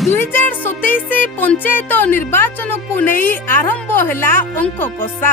2027 पंचायत निर्वाचन को नहीं आरंभ हैला अंक कषा।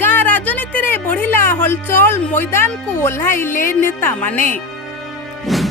गाँ राजनीति रे बढ़िला हलचल, मैदान को ओह्लाइले नेता माने।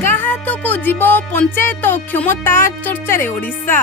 हाथ को जीव पंचायत क्षमता चर्चारे ओडिशा।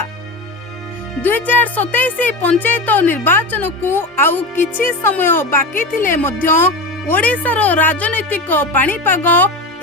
2027 पंचायत निर्वाचन को आउ किछि समय बाकी थिले मध्य ओडिशार राजनीतिक पाणीपाग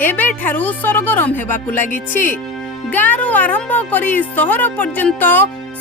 एबे ठारू सरगरम हेबाकु लागिछि। गाँरु आरंभ करी सहर पर्यंत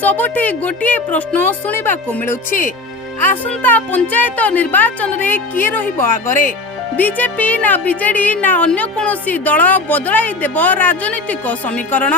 सबुठी गोटे प्रश्न शुणिबाकु मिलुछि। आसंता पंचायत निर्वाचन रे किए रहिबो आगरे? बीजेपी ना बीजेडी ना अन्य कोनोसी दल बदलाई देब राजनीतिक समीकरण?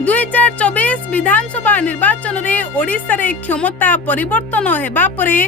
2024 विधानसभा निर्वाचन रे ओडिशा रे क्षमता परिवर्तन हेबा परे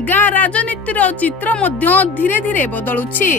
गाँ राजनीतिर चित्र मध्य धीरे धीरे बदलुछि।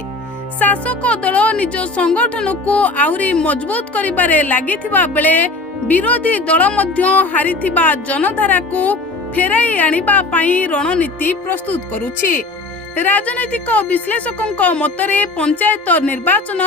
शासक दल निज संगठन को आहुरी मजबूत करिबारे लागिथिबा बेले विरोधी दल मध्य हारिथिबा जनधारा को फेराई आनिबा पई रणनीति प्रस्तुत करुछि। राजनीतिक विश्लेषकक मतरे पंचायत निर्वाचन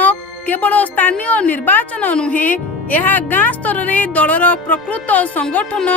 केवल स्थानीय निर्वाचन नुहे, यह गाँ स्तर रे दलर प्रकृत संगठन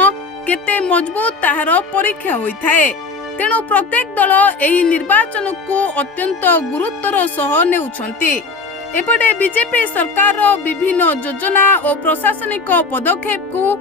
केते मजबूत ताहार परीक्षा होइथाए। तेणु प्रत्येक दल एही निर्वाचन को अत्यंत गुरुत्वर सह नेउछंती। एपटे बीजेपी सरकार विभिन्न योजना और प्रशासनिक पदक्षेप को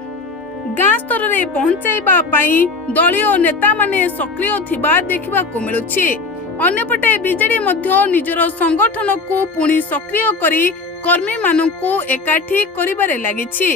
गाँ स्तर रे पहुंचाइबा पई दलीय नेता माने सक्रिय थिबा देखिबा को मिलुछि। अन्यपटे बीजेडी मध्य निजर संगठन को पुणी सक्रिय करी कर्मी मानकु एकाठी करिबारे लागिछि।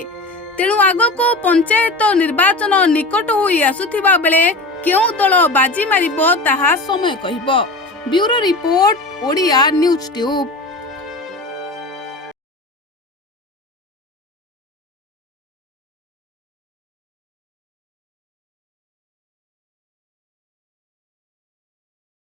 तेणु आगको पंचायत निर्वाचन निकट होई आसुथिबा बेले केउ दल बाजी मारिबो ताहा समय कहिबो। Bureau report, Odia news tube.